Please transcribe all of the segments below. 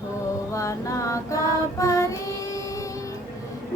యెహోవా నా కాపరి,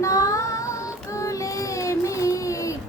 నాకులేమీ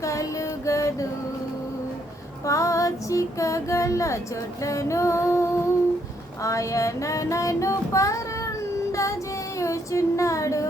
కలుగదు. పాచిక గల చోట్లను ఆయన నన్ను పరుండజేయుచున్నాడు.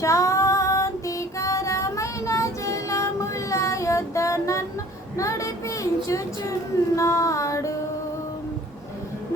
శాంతికరమైన జలముల యొద్ద నన్ను నడిపించుచున్నాడు.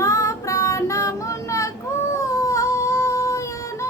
నా ప్రాణమునకు ఆయన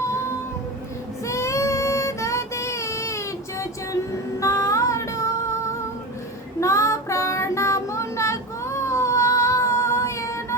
సేద తీర్చుచున్నాడు. నా ప్రాణమునకు ఆయన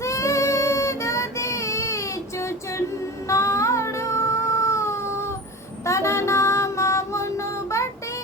సేద తీర్చుచున్నాడు. తన నామమును బట్టి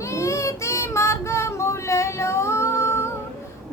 నీతి మార్గములలో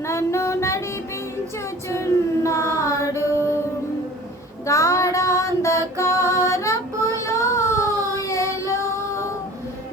నన్ను నడిపించుచున్నాడు. గాఢాంధకారపు లోయలో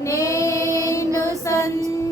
నేను సంచరించినను,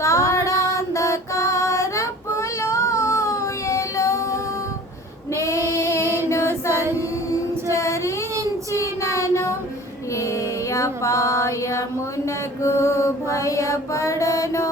గాఢాంధకారపు లోయలో నేను సంచరించినను, ఏ అపాయమునకు భయపడను.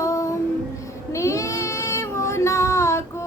నీవు నాకు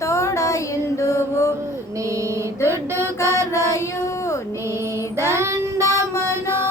తోడయుందువు, నీ దుడ్డు కర్రయు నీ దండమును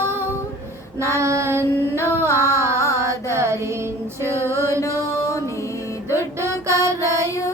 నన్ను ఆదరించును. నీ దుడ్డు కర్రయు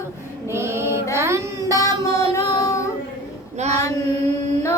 నీ దండమును నన్ను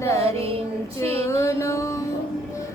ఆదరించును.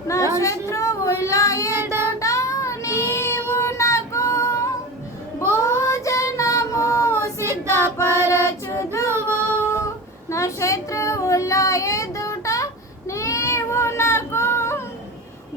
నా శత్రువుల ఎదుట నీవు నాకు భోజనము సిద్ధపరచుదువు. నా శత్రువుల ఎదుట నీవు నాకు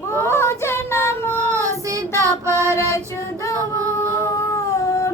భోజనము సిద్ధపరచుదువు.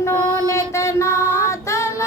నూనెత నా తల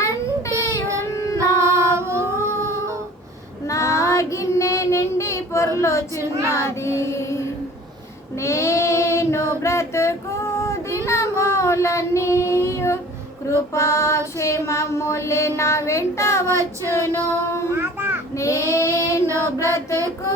అంటి ఉన్నావు, నా గిన్నె నిండి పొర్లుచున్నది. నేను బ్రతుకు దినములన్నీయు కృపాక్షేమములే నా వెంట వచ్చును. నేను బ్రతుకు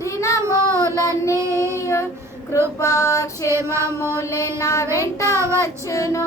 దినములన్నీయు కృపాక్షేమములే నా వెంట వచ్చును.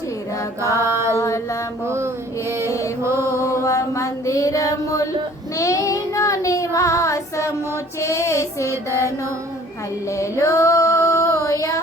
చిరకాలము యెహోవా మందిరములు నేను నివాసము చేసేదను. హల్లెలూయా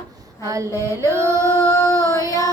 హల్లెలూయా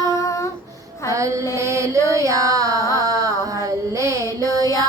హల్లెలూయా హల్లెలూయా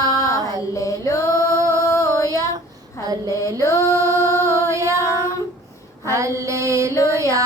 హల్లెలూయా హల్లెలూయా హల్లెలూయా.